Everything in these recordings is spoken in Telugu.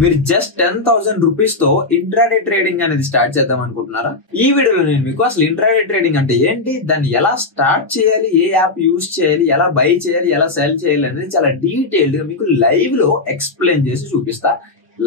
మీరు జస్ట్ 10,000 రూపీస్ తో ఇంట్రాడే ట్రేడింగ్ అనేది స్టార్ట్ చేద్దాం అనుకుంటున్నారా? ఈ వీడియోలో నేను మీకు అసలు ఇంట్రాడే ట్రేడింగ్ అంటే ఏంటి, దాన్ని ఎలా స్టార్ట్ చేయాలి, ఏ యాప్ యూజ్ చేయాలి, ఎలా బై చేయాలి, ఎలా సెల్ చేయాలి అనేది చాలా డీటెయిల్డ్ గా మీకు లైవ్ లో ఎక్స్ప్లెయిన్ చేసి చూపిస్తా.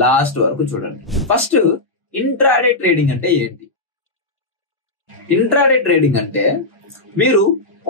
లాస్ట్ వరకు చూడండి. ఫస్ట్ ఇంట్రాడే ట్రేడింగ్ అంటే ఏంటి? ఇంట్రాడే ట్రేడింగ్ అంటే మీరు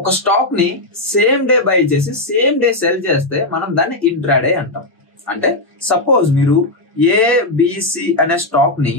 ఒక స్టాక్ ని సేమ్ డే బై చేసి సేమ్ డే సెల్ చేస్తే మనం దాన్ని ఇంట్రాడే అంటాం. అంటే సపోజ్ మీరు ఏబిసి అనే స్టాక్ ని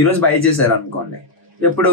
ఈరోజు బై చేశారు అనుకోండి, ఇప్పుడు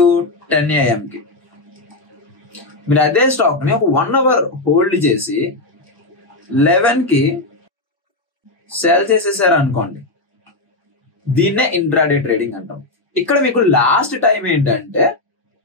10 AM కి. మీరు అదే స్టాక్ ని ఒక 1 అవర్ హోల్డ్ చేసి 11 కి సెల్ చేసేసారు అనుకోండి, దీన్నే ఇంట్రాడే ట్రేడింగ్ అంటాం. ఇక్కడ మీకు లాస్ట్ టైం ఏంటంటే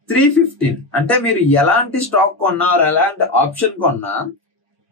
3:15. అంటే మీరు ఎలాంటి స్టాక్ కొన్నా, ఎలాంటి ఆప్షన్ కొన్నా,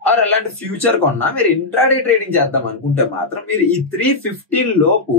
ఆర్ ఎలాంటి ఫ్యూచర్ కొన్నా మీరు ఇంట్రాడే ట్రేడింగ్ చేద్దాం అనుకుంటే మాత్రం మీరు ఈ 3:15 లోపు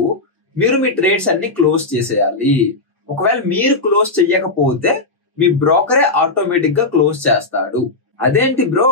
మీరు మీ ట్రేడ్స్ అన్ని క్లోజ్ చేసేయాలి. ఒకవేళ మీరు క్లోజ్ చెయ్యకపోతే మీ బ్రోకరే ఆటోమేటిక్ గా క్లోజ్ చేస్తాడు. అదేంటి బ్రో,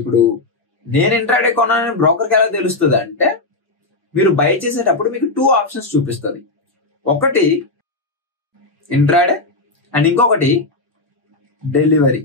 ఇప్పుడు నేను ఇంట్రాడే కొన్నానని బ్రోకర్కి ఎలా తెలుస్తుంది అంటే, మీరు బై చేసేటప్పుడు మీకు 2 ఆప్షన్స్ చూపిస్తుంది. ఒకటి ఇంట్రాడే అండ్ ఇంకొకటి డెలివరీ.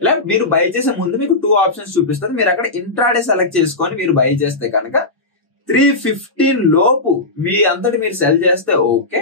ఇలా మీరు బై చేసే ముందు మీకు 2 ఆప్షన్స్ చూపిస్తుంది. మీరు అక్కడ ఇంట్రాడే సెలెక్ట్ చేసుకొని మీరు బై చేస్తే కనుక 3:15 లోపు మీ అంతటి మీరు సెల్ చేస్తే ఓకే.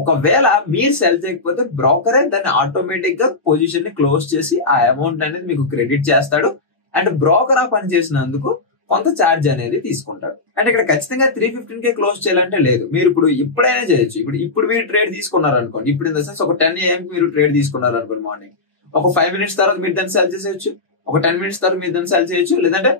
ఒకవేళ మీరు సెల్ చేయకపోతే బ్రోకరే దాన్ని ఆటోమేటిక్ గా పొజిషన్ ని క్లోజ్ చేసి ఆ అమౌంట్ అనేది మీకు క్రెడిట్ చేస్తాడు. అండ్ బ్రోకర్ ఆ పని చేసినందుకు కొంత ఛార్జ్ అనేది తీసుకుంటాడు. అంటే ఇక్కడ ఖచ్చితంగా 3:15 కే క్లోజ్ చేయాలంటే లేదు. మీరు ఇప్పుడైనా చేయొచ్చు. ఇప్పుడు మీరు ట్రేడ్ తీసుకున్నారు అనుకోండి, ఇప్పుడు ఇన్ ద సెన్స్ ఒక 10 AM మీరు ట్రేడ్ తీసుకున్నారు అనుకోండి మార్నింగ్, ఒక 5 minutes తర్వాత మీరు దాన్ని సెల్ చేసేయచ్చు, ఒక 10 minutes తర్వాత మీరు దాన్ని సెల్ చేయొచ్చు, లేదంటే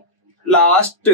లాస్ట్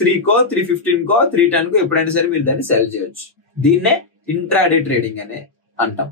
3 కో 3:15 కో 3:10 కో ఎప్పుడైనా సరే మీరు దాన్ని సెల్ చేయొచ్చు. దీన్నే ఇంట్రాడే ట్రేడింగ్ అనే అంటాం.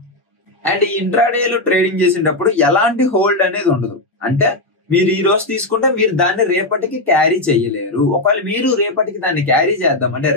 అండ్ ఈ ఇంట్రాడేలో ట్రేడింగ్ చేసేటప్పుడు ఎలాంటి హోల్డ్ అనేది ఉండదు. అంటే మీరు ఈ రోజు తీసుకుంటే మీరు దాన్ని రేపటికి క్యారీ చేయలేరు. ఒకవేళ మీరు రేపటికి దాన్ని క్యారీ చేద్దాం అంటే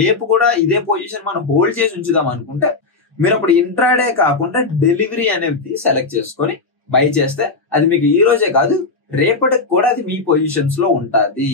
రేపు కూడా ఇదే పొజిషన్ మనం హోల్డ్ చేసి ఉంచుదాం అనుకుంటే మీరు అప్పుడు ఇంట్రాడే కాకుండా డెలివరీ అనేది సెలెక్ట్ చేసుకొని బై చేస్తే అది మీకు ఈ రోజే కాదు రేపటికి కూడా అది మీ పొజిషన్స్ లో ఉంటది,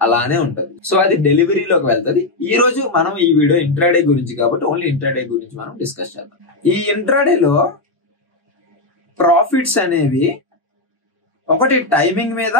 అలానే ఉంటది. సో అది డెలివరీలోకి వెళ్తుంది. ఈ రోజు మనం ఈ వీడియో ఇంట్రాడే గురించి కాబట్టి ఓన్లీ ఇంట్రాడే గురించి మనం డిస్కస్ చేద్దాం. ఈ ఇంట్రాడేలో ప్రాఫిట్స్ అనేవి ఒకటి టైమింగ్ మీద,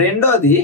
రెండోది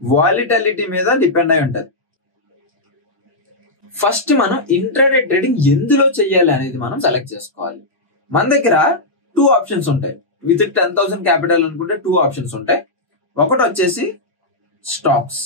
వాలిటిలిటీ మీద డిపెండ్ అయి ఉంటది. ఫస్ట్ మనం ఇంట్రాడే ట్రేడింగ్ ఎందులో చెయ్యాలి అనేది మనం సెలెక్ట్ చేసుకోవాలి. మన దగ్గర 2 ఆప్షన్స్ ఉంటాయి. విత్ 10,000 క్యాపిటల్ అనుకుంటే 2 ఆప్షన్స్ ఉంటాయి. ఒకటి వచ్చేసి స్టాక్స్,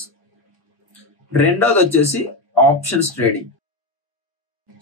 రెండోది వచ్చేసి ఆప్షన్స్ ట్రేడింగ్.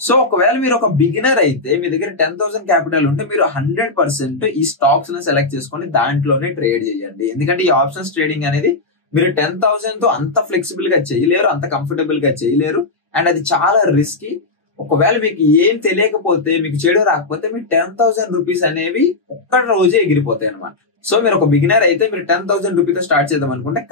సో ఒకవేళ మీరు ఒక బిగినర్ అయితే మీ దగ్గర 10,000 క్యాపిటల్ ఉంటే మీరు 100% ఈ స్టాక్స్ ని సెలెక్ట్ చేసుకొని దాంట్లోనే ట్రేడ్ చేయండి. ఎందుకంటే ఈ ఆప్షన్స్ ట్రేడింగ్ అనేది మీరు 10,000 తో అంత ఫ్లెక్సిబుల్ గా చేయలేరు, అంత కంఫర్టబుల్ గా చేయలేరు. అండ్ అది చాలా రిస్కీ. ఒకవేళ మీకు ఏం తెలియకపోతే, మీకు చేయడం రాకపోతే మీ 10,000 రూపీస్ అనేవి ఒక్క రోజే ఎగిరిపోతాయి అనమాట. సో మీరు ఒక బిగినర్ అయితే మీరు 10,000 రూపీతో స్టార్ట్ చేద్దాం అనుకుంటే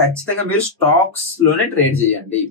ఖచ్చితంగా మీరు స్టాక్స్ లోనే ట్రేడ్ చేయండి.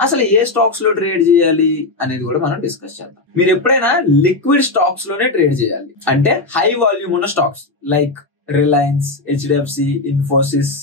అసలు ఏ స్టాక్స్ లో ట్రేడ్ చేయాలి అనేది కూడా మనం డిస్కస్ చేద్దాం. మీరు ఎప్పుడైనా లిక్విడ్ స్టాక్స్ లోనే ట్రేడ్ చేయాలి. అంటే హై వాల్యూమ్ ఉన్న stocks like Reliance, HDFC, Infosys,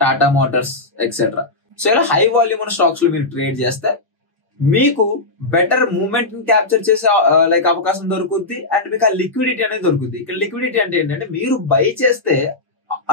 Tata Motors etcetera. So ఇలా హై వాల్యూమ్ ఉన్న స్టాక్స్ లో మీరు ట్రేడ్ చేస్తే మీకు బెటర్ మూవ్మెంట్ ని క్యాప్చర్ చేసే అవకాశం దొరుకుద్ది. అండ్ మీకు ఆ లిక్విడిటీ అనేది దొరుకుద్ది. ఇక్కడ లిక్విడిటీ అంటే ఏంటంటే మీరు బై చేస్తే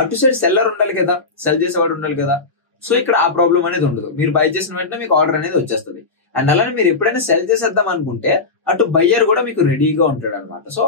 అటు సైడ్ సెల్లర్ ఉండాలి కదా, సెల్ చేసేవాడు ఉండాలి కదా. సో ఇక్కడ ఆ ప్రాబ్లం అనేది ఉండదు. మీరు బై చేసిన వెంటనే మీకు ఆర్డర్ అనేది వచ్చేస్తుంది. అండ్ అలానే మీరు ఎప్పుడైనా సెల్ చేసేద్దాం అనుకుంటే అటు బయ్యర్ కూడా మీకు రెడీగా ఉంటాడు అనమాట. సో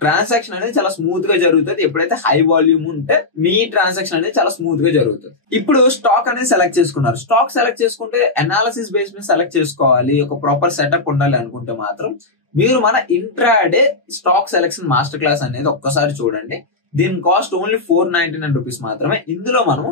ట్రాన్సాక్షన్ అనేది చాలా స్మూత్ గా జరుగుతుంది. ఎప్పుడైతే హై వాల్యూమ్ ఉంటే మీ ట్రాన్సాక్షన్ అనేది చాలా స్మూత్ గా జరుగుతుంది. ఇప్పుడు స్టాక్ అనేది సెలెక్ట్ చేసుకున్నారు. స్టాక్ సెలెక్ట్ చేసుకుంటే అనాలిసిస్ బేస్ మీద సెలెక్ట్ చేసుకోవాలి. ఒక ప్రాపర్ సెటప్ ఉండాలి అనుకుంటే మాత్రం మీరు మన intraday stock selection master class అనేది ఒక్కసారి చూడండి. దీని కాస్ట్ ఓన్లీ 499 రూపీస్ మాత్రమే. ఇందులో మనం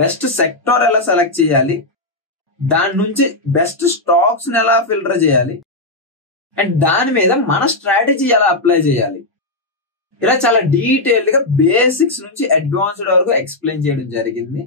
బెస్ట్ సెక్టర్ ఎలా సెలెక్ట్ చేయాలి, దాని నుంచి బెస్ట్ స్టాక్స్ ఎలా ఫిల్టర్ చేయాలి, అండ్ దాని మీద మన స్ట్రాటజీ ఎలా అప్లై చేయాలి, ఇలా చాలా డీటెయిల్డ్ గా బేసిక్స్ నుంచి అడ్వాన్స్డ్ వరకు ఎక్స్ప్లెయిన్ చేయడం జరిగింది.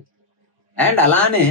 అండ్ అలానే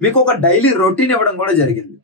మీకు ఒక డైలీ రొటీన్ ఇవ్వడం కూడా జరిగింది.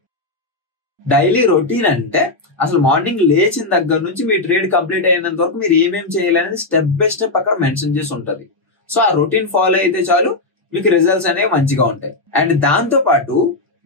డైలీ రొటీన్ అంటే అసలు మార్నింగ్ లేచిన దగ్గర నుంచి మీ ట్రేడ్ కంప్లీట్ అయినంత వరకు మీరు ఏమేమి చేయాలి అనేది స్టెప్ బై స్టెప్ అక్కడ మెన్షన్ చేసి ఉంటది. సో ఆ రొటీన్ ఫాలో అయితే చాలు మీకు రిజల్ట్స్ అనేవి మంచిగా ఉంటాయి. అండ్ దాంతో పాటు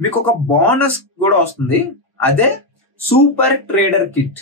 మీకు ఒక బోనస్ కూడా వస్తుంది, అదే సూపర్ ట్రేడర్ కిట్.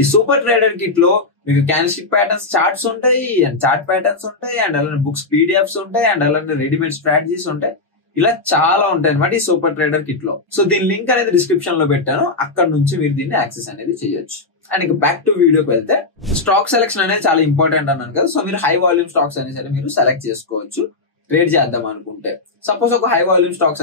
ఈ సూపర్ ట్రేడర్ కిట్ లో మీకు క్యాండిల్స్టిక్ ప్యాటర్న్స్ చార్ట్స్ ఉంటాయి, అండ్ చార్ట్ ప్యాటర్న్స్ ఉంటాయి, అండ్ అలానే బుక్స్ పీడిఎఫ్స్ ఉంటాయి, అండ్ అలానే రెడీమేడ్ స్ట్రాటజీస్ ఉంటాయి. ఇలా చాలా ఉంటాయి అనమాట ఈ సూపర్ ట్రేడర్ కిట్ లో. సో దీని లింక్ అనేది డిస్క్రిప్షన్ లో పెట్టాను, అక్కడ నుంచి మీరు దీన్ని యాక్సెస్ అనేది చేయొచ్చు. అండ్ ఇక బ్యాక్ టు వీడియోకి వెళ్తే, స్టాక్ సెలెక్షన్ అనేది చాలా ఇంపార్టెంట్ అన్నాను కదా. సో మీరు హై వాల్యూమ్ స్టాక్స్ అనేది సరే మీరు సెలెక్ట్ చేసుకోవచ్చు ట్రేడ్ చేద్దాం అనుకుంటే. సపోజ్ ఒక హై వాల్యూమ్ స్టాక్స్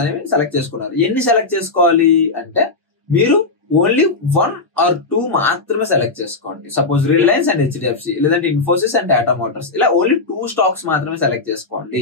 అనేవి సెలెక్ట్ చేసుకున్నారు. ఎన్ని సెలెక్ట్ చేసుకోవాలి అంటే మీరు ఓన్లీ 1 or 2 మాత్రమే సెలెక్ట్ చేసుకోండి. సపోజ్ రిలయన్స్ అండ్ హెచ్డిఎఫ్సి, లేదంటే ఇన్ఫోసిస్ అండ్ టాటా మోటార్స్, ఇలా ఓన్లీ 2 స్టాక్స్ మాత్రమే సెలెక్ట్ చేసుకోండి.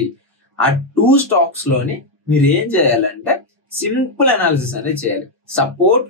ఆ 2 స్టాక్స్ లోని మీరు ఏం చేయాలంటే సింపుల్ అనాలిసిస్ అనేది చేయాలి. Support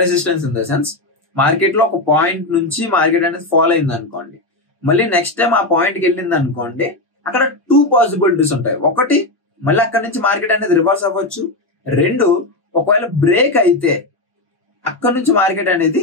resistance in the sense, market లో ఒక పాయింట్ నుంచి మార్కెట్ అనేది ఫాలో అయింది అనుకోండి, మళ్ళీ నెక్స్ట్ టైం ఆ పాయింట్ కి వెళ్ళింది అనుకోండి, అక్కడ 2 పాసిబిలిటీస్ ఉంటాయి. ఒకటి, మళ్ళీ అక్కడ నుంచి మార్కెట్ అనేది రివర్స్ అవ్వచ్చు. 2, ఒకవేళ బ్రేక్ అయితే అక్కడ నుంచి మార్కెట్ అనేది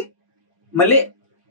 మళ్ళీ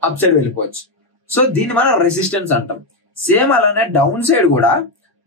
అప్ సైడ్ వెళ్ళిపోవచ్చు. సో దీన్ని మనం రెసిస్టెన్స్ అంటాం. సేమ్ అలానే డౌన్ సైడ్ కూడా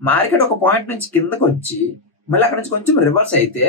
మార్కెట్ ఒక పాయింట్ నుంచి కిందకు వచ్చి మళ్ళీ అక్కడ నుంచి కొంచెం రివర్స్ అయితే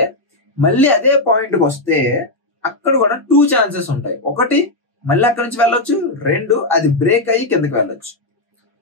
మళ్ళీ అదే పాయింట్ కి వస్తే అక్కడ కూడా 2 ఛాన్సెస్ ఉంటాయి. ఒకటి, మళ్ళీ అక్కడ నుంచి వెళ్ళొచ్చు. 2, అది బ్రేక్ అయ్యి కిందకి వెళ్ళొచ్చు.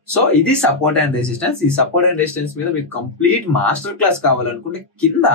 సో ఇది సపోర్ట్ అండ్ రెసిస్టెన్స్. ఈ సపోర్ట్ అండ్ రెసిస్టెన్స్ మీద మీకు కంప్లీట్ మాస్టర్ క్లాస్ కావాలనుకుంటే కింద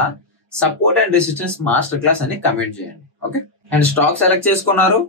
support and resistance master class అని కమెంట్ చేయండి. ఓకే, అండ్ స్టాక్ సెలెక్ట్ చేసుకున్నారు,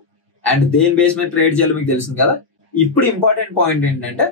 అండ్ దేని బేస్ మీద ట్రేడ్ చేయాలో మీకు తెలిసింది కదా. ఇప్పుడు ఇంపార్టెంట్ పాయింట్ ఏంటంటే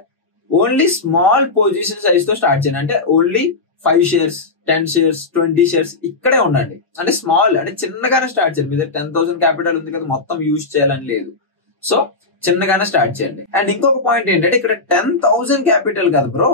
ఓన్లీ స్మాల్ పొజిషన్ సైజ్ తో స్టార్ట్ చేయండి. అంటే ఓన్లీ 5 shares, 10 shares, 20 shares ఇక్కడే ఉండండి. అంటే స్మాల్, అంటే చిన్నగానే స్టార్ట్ చేయండి. మీ దగ్గర 10,000 క్యాపిటల్ ఉంది కదా, మొత్తం యూజ్ చేయాలని లేదు. సో చిన్నగానే స్టార్ట్ చేయండి. అండ్ ఇంకొక పాయింట్ ఏంటంటే ఇక్కడ 10,000 క్యాపిటల్ కాదు బ్రో,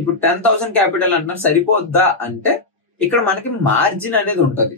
ఇప్పుడు 10,000 క్యాపిటల్ అంటున్నారు, సరిపోద్దా అంటే ఇక్కడ మనకి మార్జిన్ అనేది ఉంటది.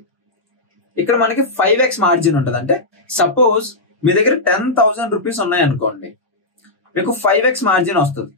ఇక్కడ మనకి 5x మార్జిన్ ఉంటది. అంటే సపోజ్ మీ దగ్గర 10,000 రూపీస్ ఉన్నాయి అనుకోండి, మీకు 5x మార్జిన్ వస్తుంది.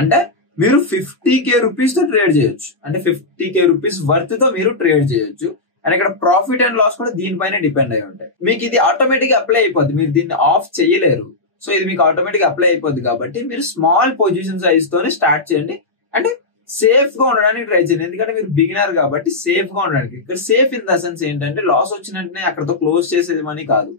అంటే మీరు 50k రూపీస్ తో ట్రేడ్ చేయొచ్చు. అంటే 50k రూపీస్ వర్త్ తో మీరు ట్రేడ్ చేయొచ్చు. అండ్ ఇక్కడ ప్రాఫిట్ అండ్ లాస్ కూడా దీనిపైన డిపెండ్ అయి ఉంటాయి. మీకు ఇది ఆటోమేటిక్ అప్లై అయిపోద్ది, మీరు దీన్ని ఆఫ్ చేయలేరు. సో ఇది మీకు ఆటోమేటిక్ అప్లై అయిపోద్ది కాబట్టి మీరు స్మాల్ పొజిషన్ సైజ్ తోనే స్టార్ట్ చేయండి. అంటే సేఫ్ గా ఉండడానికి ట్రై చేయండి. ఎందుకంటే మీరు బిగినర్ కాబట్టి సేఫ్ గా ఉండడానికి. ఇక్కడ సేఫ్ ఇన్ ద సెన్స్ ఏంటంటే లాస్ వచ్చినట్టునే అక్కడతో క్లోజ్ చేసేది మనీ కాదు.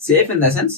సేఫ్ ఇన్ ద సెన్స్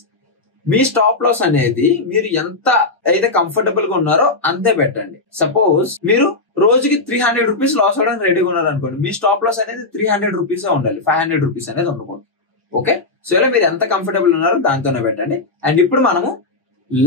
మీ స్టాప్ లాస్ అనేది మీరు ఎంత అయితే కంఫర్టబుల్ గా ఉన్నారో అంతే పెట్టండి. సపోజ్ మీరు రోజుకి 300 రూపీస్ లాస్ అవడానికి రెడీగా ఉన్నారు అనుకోండి, మీ స్టాప్ లాస్ అనేది 300 రూపీస్ ఉండాలి, 500 రూపీస్ అనేది ఉండకూడదు. ఓకే, సో ఇలా మీరు ఎంత కంఫర్టబుల్ ఉన్నారో దాంతోనే పెట్టండి. అండ్ ఇప్పుడు మనము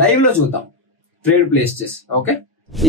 లైవ్ లో చూద్దాం ట్రేడ్ ప్లేస్ చేసి. ఓకే,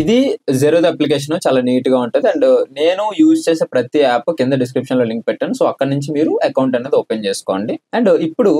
ఇది జెరోదా అప్లికేషన్ చాలా నీట్ గా ఉంటుంది. అండ్ నేను యూజ్ చేసే ప్రతి యాప్ కింద డిస్క్రిప్షన్ లో లింక్ పెట్టాను. సో అక్కడ నుంచి మీరు అకౌంట్ అనేది ఓపెన్ చేసుకోండి. అండ్ ఇప్పుడు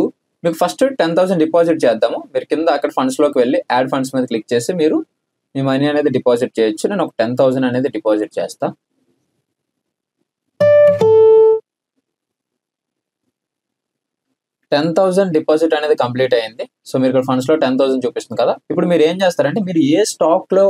మీకు ఫస్ట్ 10,000 డిపాజిట్ చేద్దాము. మీరు కింద అక్కడ ఫండ్స్ లోకి వెళ్ళి యాడ్ ఫండ్స్ మీద క్లిక్ చేసి మీరు మీ మనీ అనేది డిపాజిట్ చేయొచ్చు. నేను ఒక 10,000 అనేది డిపాజిట్ చేస్తా. $10,000 డిపాజిట్ అనేది కంప్లీట్ అయింది. సో మీరు ఇక్కడ ఫండ్స్ లో 10,000 చూపిస్తుంది కదా. ఇప్పుడు మీరు ఏం చేస్తారంటే మీరు ఏ స్టాక్ లో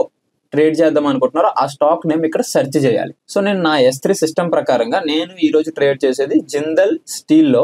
ట్రేడ్ చేద్దాం అనుకుంటున్నారో ఆ స్టాక్ నేమ్ ఇక్కడ సెర్చ్ చేయాలి. సో నేను నా S3 సిస్టమ్ ప్రకారంగా నేను ఈ రోజు ట్రేడ్ చేసేది జిందల్ స్టీల్ లో.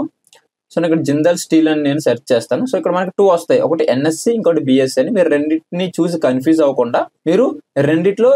సో నేను ఇక్కడ జిందల్ స్టీల్ అని నేను సెర్చ్ చేస్తాను. సో ఇక్కడ మనకి 2 వస్తాయి, ఒకటి NSE, ఇంకోటి BSE అని. మీరు రెండింటిని చూసి కన్ఫ్యూజ్ అవ్వకుండా మీరు రెండిట్లో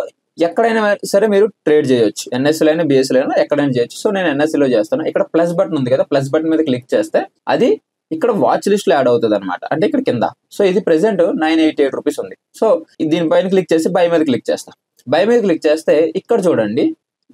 ఎక్కడైనా సరే మీరు ట్రేడ్ చేయొచ్చు. NSE అయినా BSE అయినా ఎక్కడైనా చేయొచ్చు. సో నేను NSE లో చేస్తాను. ఇక్కడ ప్లస్ బటన్ ఉంది కదా, ప్లస్ బటన్ మీద క్లిక్ చేస్తే అది ఇక్కడ వాచ్ లిస్ట్ లో యాడ్ అవుతుంది అనమాట. అంటే ఇక్కడ కింద. సో ఇది ప్రెసెంట్ 988 రూపీస్ ఉంది. సో దీనిపైన క్లిక్ చేసి బై మీద క్లిక్ చేస్తాను. బై మీద క్లిక్ చేస్తే ఇక్కడ చూడండి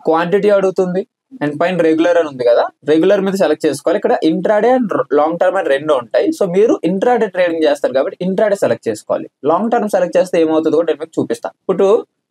క్వాంటిటీ అడుగుతుంది అండ్ పైన రెగ్యులర్ అని ఉంది కదా, రెగ్యులర్ మీద సెలెక్ట్ చేసుకోవాలి. ఇక్కడ ఇంట్రాడే అండ్ లాంగ్ టర్మ్ అని 2 ఉంటాయి. సో మీరు ఇంట్రాడే ట్రేడింగ్ చేస్తారు కాబట్టి ఇంట్రాడే సెలెక్ట్ చేసుకోవాలి. లాంగ్ టర్మ్ సెలెక్ట్ చేస్తే ఏమవుతుందో కూడా నేను మీకు చూపిస్తాను. ఇప్పుడు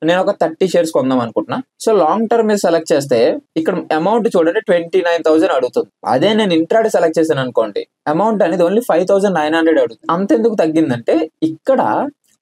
నేను ఒక 30 shares కొందాం అనుకుంటున్నా. సో లాంగ్ టర్మ్ మీద సెలెక్ట్ చేస్తే ఇక్కడ అమౌంట్ చూడండి 29,000 అడుగుతుంది. అదే నేను ఇంట్రాడే సెలెక్ట్ చేశాను అనుకోండి, అమౌంట్ అనేది ఓన్లీ 5,900 అడుగుతుంది. అంతెందుకు తగ్గిందంటే ఇక్కడ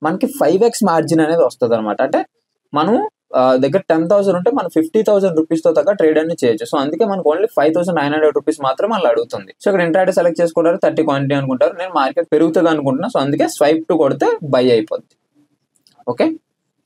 మనకి 5x మార్జిన్ అనేది వస్తుంది అనమాట. అంటే మనం దగ్గర 10,000 ఉంటే మనం 50,000 రూపీస్ తో తగ్గ ట్రేడ్ అనేది చేయొచ్చు. సో అందుకే మనకు ఓన్లీ 5,900 రూపీస్ మాత్రం అలా అడుగుతుంది. సో ఇక్కడ ఇంట్రాడే సెలెక్ట్ చేసుకుంటారు, 30 క్వాంటిటీ అనుకుంటారు. నేను మార్కెట్ పెరుగుతుంది అనుకుంటున్నా. సో అందుకే స్వైప్ టు కొడితే బై అయిపోద్ది. ఓకే,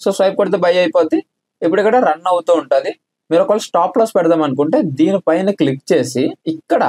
సో స్వైప్ కొడితే బై అయిపోద్ది. ఇప్పుడు ఇక్కడ రన్ అవుతూ ఉంటుంది. మీరు ఒకవేళ స్టాప్ లాస్ పెడదాం అనుకుంటే దీనిపైన క్లిక్ చేసి ఇక్కడ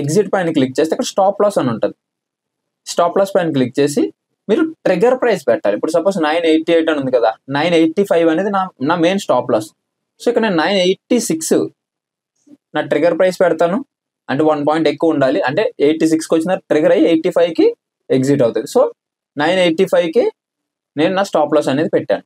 ఎగ్జిట్ పైన క్లిక్ చేస్తే ఇక్కడ స్టాప్ లాస్ అని ఉంటుంది. స్టాప్ లాస్ పైన క్లిక్ చేసి మీరు ట్రిగర్ ప్రైస్ పెట్టాలి. ఇప్పుడు సపోజ్ 988 అని ఉంది కదా, 985 అనేది నా మెయిన్ స్టాప్ లాస్. సో ఇక్కడ నేను 986 నా ట్రిగర్ ప్రైస్ పెడతాను, అంటే 1 పాయింట్ ఎక్కువ ఉండాలి, అంటే 86కి వచ్చిన ట్రిగర్ అయ్యి 85కి ఎగ్జిట్ అవుతుంది. సో 985కి నేను నా స్టాప్ లాస్ అనేది పెట్టాను.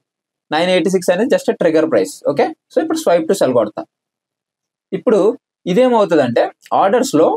986 అనేది just trigger price. Okay, so ఇప్పుడు స్వైప్ టు సెల్ కొడతా. ఇప్పుడు ఇదేమవుతుందంటే ఆర్డర్స్లో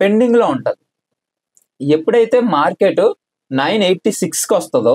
పెండింగ్లో ఉంటుంది. ఎప్పుడైతే మార్కెట్ 986కి వస్తుందో,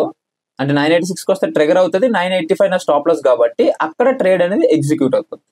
అంటే 986కి వస్తే ట్రిగర్ అవుతుంది, 985 నా స్టాప్ లాస్ కాబట్టి అక్కడ ట్రేడ్ అనేది ఎగ్జిక్యూట్ అవుతుంది.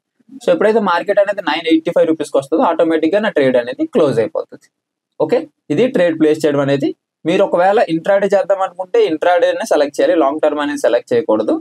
సో ఎప్పుడైతే మార్కెట్ అనేది 985 రూపీస్కి వస్తుందో ఆటోమేటిక్గా నా ట్రేడ్ అనేది క్లోజ్ అయిపోతుంది. ఓకే, ఇది ట్రేడ్ ప్లేస్ చేయడం అనేది. మీరు ఒకవేళ ఇంట్రాడే చేద్దాం అనుకుంటే ఇంట్రాడేనే సెలెక్ట్ చేయాలి, లాంగ్ టర్మ్ అనేది సెలెక్ట్ చేయకూడదు.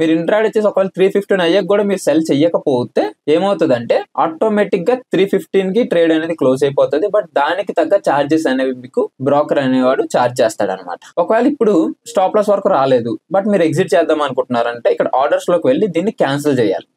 మీరు ఇంట్రాడే చేసి ఒకవేళ 315 అయ్యాక కూడా మీరు సెల్ చెయ్యకపోతే ఏమవుతుందంటే ఆటోమేటిక్గా 315కి ట్రేడ్ అనేది క్లోజ్ అయిపోతుంది. బట్ దానికి తగ్గ ఛార్జెస్ అనేవి మీకు బ్రోకర్ అనేవాడు ఛార్జ్ చేస్తాడు అనమాట. ఒకవేళ ఇప్పుడు స్టాప్ లాస్ వరకు రాలేదు, బట్ మీరు ఎగ్జిట్ చేద్దాం అనుకుంటున్నారంటే ఇక్కడ ఆర్డర్స్లోకి వెళ్ళి దీన్ని క్యాన్సిల్ చేయాలి.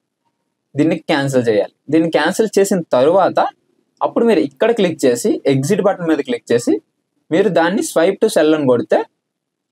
దీన్ని క్యాన్సిల్ చేసిన తరువాత అప్పుడు మీరు ఇక్కడ క్లిక్ చేసి ఎగ్జిట్ బటన్ మీద క్లిక్ చేసి మీరు దాన్ని స్వైప్ టు సెల్ అని కొడితే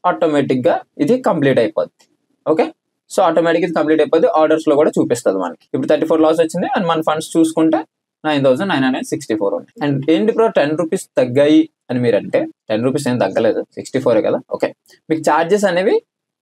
ఆటోమేటిక్గా ఇది కంప్లీట్ అయిపోద్ది. ఓకే, సో ఆటోమేటిక్గా ఇది కంప్లీట్ అయిపోద్ది. ఆర్డర్స్లో కూడా చూపిస్తుంది మనకి. ఇప్పుడు 34 లాస్ వచ్చింది అండ్ మన ఫండ్స్ చూసుకుంటే 9,964 ఉన్నాయి. అండ్ ఏంటి బ్రో 10 రూపీస్ తగ్గాయి అని మీరు అంటే 10 రూపీస్ ఏం తగ్గలేదు, 64 కదా. ఓకే, మీకు ఛార్జెస్ అనేవి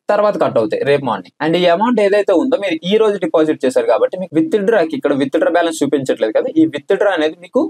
తర్వాత కట్ అవుతాయి రేపు మార్నింగ్. అండ్ ఈ అమౌంట్ ఏదైతే ఉందో మీరు ఈ రోజు డిపాజిట్ చేశారు కాబట్టి మీకు విత్ డ్రాకి ఇక్కడ విత్ డ్రా బ్యాలెన్స్ చూపించట్లేదు కదా, ఈ విత్ డ్రా అనేది మీకు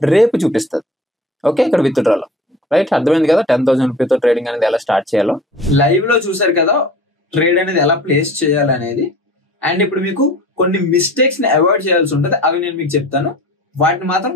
రేపు చూపిస్తుంది. ఓకే, ఇక్కడ విత్ డ్రాలో రైట్ అర్థమైంది కదా 10,000 రూపీతో ట్రేడింగ్ అనేది ఎలా స్టార్ట్ చేయాలో. లైవ్ లో చూసారు కదా ట్రేడ్ అనేది ఎలా ప్లేస్ చేయాలనేది. అండ్ ఇప్పుడు మీకు కొన్ని మిస్టేక్స్ ని అవాయిడ్ చేయాల్సి ఉంటుంది, అవి నేను మీకు చెప్తాను. వాటిని మాత్రం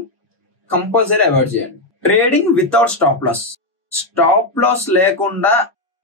కంపల్సరీ అవాయిడ్ చేయండి. Trading without stop loss. Stop loss లేకుండా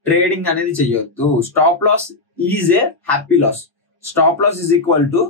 ట్రేడింగ్ అనేది చేయొద్దు. Stop loss is a happy loss. Stop loss is equal to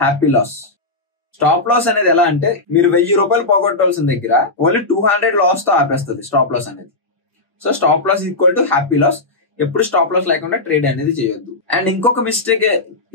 happy loss. Stop loss అనేది ఎలా అంటే మీరు 1000 రూపాయలు పోగొట్టాల్సిన దగ్గర ఓన్లీ 200 లాస్ తో ఆపేస్తుంది స్టాప్ లాస్ అనేది. So stop loss equal to happy loss. ఎప్పుడు స్టాప్ లాస్ లేకుండా ట్రేడ్ అనేది చేయొద్దు. అండ్ ఇంకొక మిస్టేక్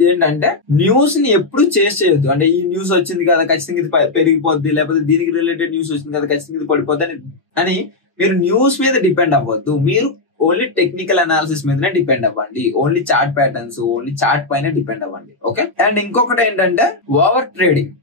ఏంటంటే న్యూస్ ని ఎప్పుడు చేసి చేయొద్దు. అంటే ఈ న్యూస్ వచ్చింది కదా ఖచ్చితంగా ఇది పెరిగిపోద్ది, లేకపోతే దీనికి రిలేటెడ్ న్యూస్ వచ్చింది కదా ఖచ్చితంగా ఇది పడిపోద్ది అని మీరు న్యూస్ మీద డిపెండ్ అవ్వద్దు. మీరు ఓన్లీ టెక్నికల్ అనాలిసిస్ మీదనే డిపెండ్ అవ్వండి. Only chart patterns, only chart పైన డిపెండ్ అవ్వండి. ఓకే, అండ్ ఇంకొకటి ఏంటంటే ఓవర్ ట్రేడింగ్.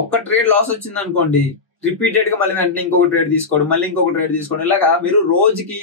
ఒక్క ట్రేడ్ లాస్ వచ్చింది అనుకోండి, రిపీటెడ్ గా మళ్ళీ వెంటనే ఇంకొక ట్రేడ్ తీసుకోవడం, మళ్ళీ ఇంకొక ట్రేడ్ తీసుకోవడం, ఇలాగా మీరు రోజుకి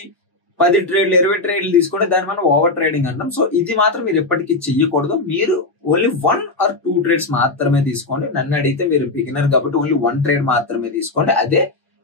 10 ట్రేడ్లు 20 ట్రేడ్లు తీసుకుంటే దాన్ని మనం ఓవర్ ట్రేడింగ్ అంటాం. సో ఇది మాత్రం మీరు ఎప్పటికీ చెయ్యకూడదు. మీరు ఓన్లీ 1 or 2 ట్రేడ్స్ మాత్రమే తీసుకోండి. నన్ను అడిగితే మీరు బిగినర్ కాబట్టి ఓన్లీ 1 ట్రేడ్ మాత్రమే తీసుకోండి. అదే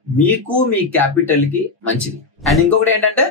మీకు మీ క్యాపిటల్ కి మంచిది. అండ్ ఇంకొకటి ఏంటంటే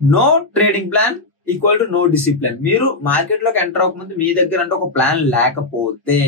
no trading plan equal to no discipline. మీరు మార్కెట్ లోకి ఎంటర్ అవ్వకముందు మీ దగ్గర అంటే ఒక ప్లాన్ లేకపోతే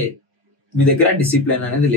మీ దగ్గర డిసిప్లిన్ అనేది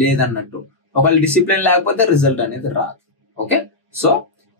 లేదన్నట్టు. ఒకవేళ డిసిప్లిన్ లేకపోతే రిజల్ట్ అనేది రాదు. ఓకే, సో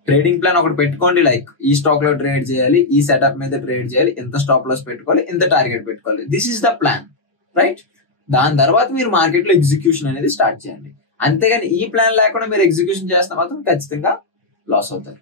ట్రేడింగ్ ప్లాన్ ఒకటి పెట్టుకోండి. లైక్ ఈ స్టాక్ లో ట్రేడ్ చేయాలి, ఈ సెటప్ మీద ట్రేడ్ చేయాలి, ఇంత స్టాప్ లాస్ పెట్టుకోవాలి, ఇంత టార్గెట్ పెట్టుకోవాలి. This is the plan, right? దాని తర్వాత మీరు మార్కెట్ లో ఎగ్జిక్యూషన్ అనేది స్టార్ట్ చేయండి. అంతేగాని ఈ ప్లాన్ లేకుండా మీరు ఎగ్జిక్యూషన్ చేస్తే మాత్రం ఖచ్చితంగా లాస్ అవుతారు.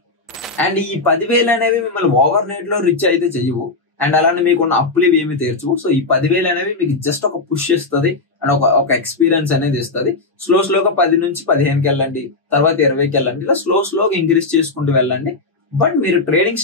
అండ్ ఈ 10,000 అనేవి మిమ్మల్ని ఓవర్ నైట్ లో రిచ్ అయితే చెయ్యవు. అండ్ అలానే మీకున్న అప్పులు ఇవి ఏమి తీర్చవు. సో ఈ 10,000 అనేవి మీకు జస్ట్ ఒక పుష్ ఇస్తుంది అండ్ ఒక ఎక్స్పీరియన్స్ అనేది ఇస్తుంది. స్లోగా 10 నుంచి 15కి వెళ్ళండి, తర్వాత 20కి వెళ్ళండి, ఇలా స్లోగా ఇంక్రీజ్ చేసుకుంటూ వెళ్ళండి. బట్ మీరు ట్రేడింగ్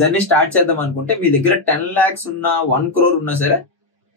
జర్నీ స్టార్ట్ చేద్దాం అనుకుంటే మీ దగ్గర 10 lakhs ఉన్నా 1 crore ఉన్నా సరే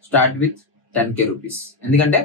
స్టార్ట్ విత్ 10K రూపీస్. ఎందుకంటే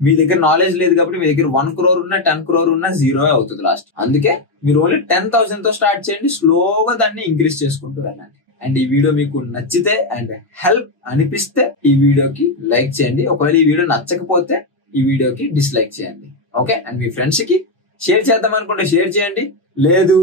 మీ దగ్గర నాలెడ్జ్ లేదు కాబట్టి మీ దగ్గర 1 crore ఉన్నా 10 crore ఉన్నా జీరో అవుతుంది లాస్ట్. అందుకే మీరు ఓన్లీ 10,000 తో స్టార్ట్ చేయండి, స్లోగా దాన్ని ఇంక్రీజ్ చేసుకుంటూ వెళ్ళండి. అండ్ ఈ వీడియో మీకు నచ్చితే అండ్ హెల్ప్ అనిపిస్తే ఈ వీడియోకి లైక్ చేయండి. ఒకవేళ ఈ వీడియో నచ్చకపోతే ఈ వీడియోకి డిస్లైక్ చేయండి. ఓకే, అండ్ మీ ఫ్రెండ్స్ కి షేర్ చేద్దాం అనుకుంటే షేర్ చేయండి, లేదు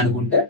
అనుకుంటే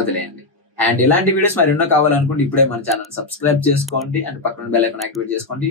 వదిలేయండి. అండ్ ఇలాంటి వీడియోస్ మరి ఎన్నో కావాలనుకుంటే ఇప్పుడే మన ఛానల్ సబ్స్క్రైబ్ చేసుకోండి అండ్ పక్కన బెల్ ఐకాన్ యాక్టివేట్ చేసుకోండి.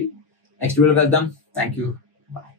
నెక్స్ట్ వీడియో కలుద్దాం. Thank you, bye.